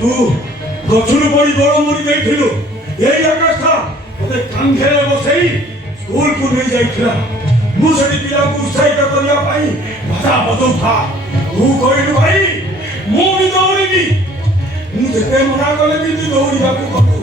ତୁ ଗଛରୁ ପଡ଼ି ଗୋଡ଼ ମରି ଯାଇଥିଲୁ। ଏଇ ଆକାଶ ତତେ କାନ୍ଧରେ ବସେଇ ସ୍କୁଲକୁ ନେଇ ଯାଇଥିଲା। ମୁଁ ସେଠି ପିଲାକୁ ଉତ୍ସାହିତ କରିବା ପାଇଁ ଭାଷା ବଜଉଥା। ତୁ କହିଲୁ ଭାଇ ମୁଁ ବି ଦୌଡ଼ିବି। ମୁଁ ଯେତେ ମନା କଲେ ବି ତୁ ଦୌଡ଼ିବାକୁ କଲୁ।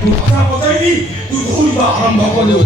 ତୁ ଭାଷା ବଜାଇବି, ତୁ ଦୌଡ଼ିବା ଆରମ୍ଭ କଲୁ।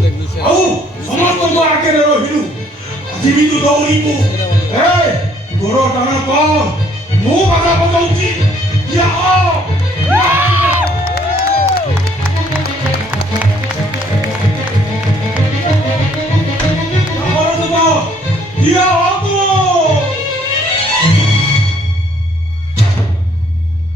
ଆଉ ସମସ୍ତଙ୍କ ଆଗରେ ରହିଲୁ। ଆଜି ବି ତୁ ଦୌଡ଼ିବୁ। ଗୋଡ଼ ଟାଣ କର, ମୁଁ ଭାଷା ବଜାଉଛି।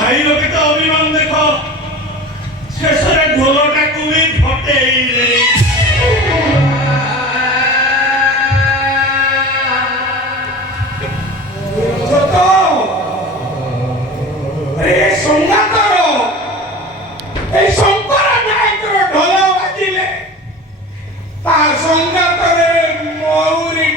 ଭାଇର କେତେ ଅଭିମାନ ଦେଖ, ଶେଷରେ ଢୋଲଟାକୁ ବି ଫଟେଇଲେ।